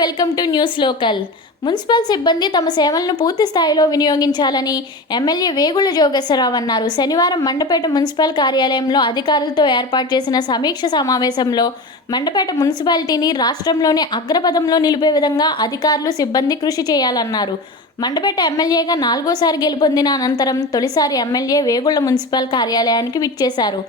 Welcome to news local. Municipal సిబ్బంది తమ సేవలను పూర్తి స్థాయిలో వినియోగించాలని ఎమ్మెల్యే వేగుళ్ల జోగేశ్వరరావు అన్నారు. శనివారం మండపేట మున్సిపల్ కార్యాలయంలో అధికారులతో ఏర్పాటు చేసిన సమీక్ష సమావేశంలో మండపేట మున్సిపాలిటీని రాష్ట్రంలోనే అగ్రపథంలో నిలిపే విధంగా అధికారులు, సిబ్బంది కృషి చేయాలన్నారు. మండపేట ఎమ్మెల్యేగా 4వ సారి గెలుపొందిన అనంతరం తొలిసారి ఎమ్మెల్యే వేగుళ్ల మున్సిపల్ కార్యాలయానికి విచ్చేశారు.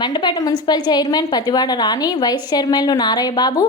మండపేట మున్సిపల్ చైర్మన్ పతివాడ రాణి, వైస్ చైర్మన్లు నారయ్యబాబు,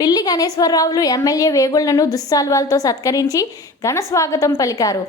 పిల్లి గణేశ్వరరావులు ఎమ్మెల్యే వేగుళ్లను దుస్సాల్వాలతో సత్కరించి ఘన స్వాగతం పలికారు.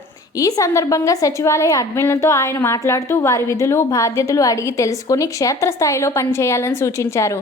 ఈ సందర్భంగా సచివాలయ అడ్మిన్లతో ఆయన మాట్లాడుతూ వారి విధులు, బాధ్యతలు అడిగి తెలుసుకుని క్షేత్రస్థాయిలో పనిచేయాలని సూచించారు.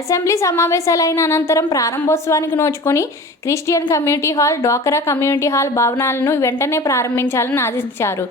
అసెంబ్లీ సమావేశాలైన అనంతరం ప్రారంభోత్సవానికి నోచుకొని Christian community hall, డోకరా community hall భవనాలను వెంటనే ప్రారంభించాలని ఆదేశించారు.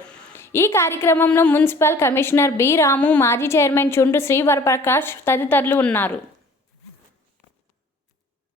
ఈ కార్యక్రమంలో మున్సిపల్ కమిషనర్ బి రాము, మాజీ చైర్మన్ చుండు శ్రీవరప్రకాష్ తదితరులు ఉన్నారు.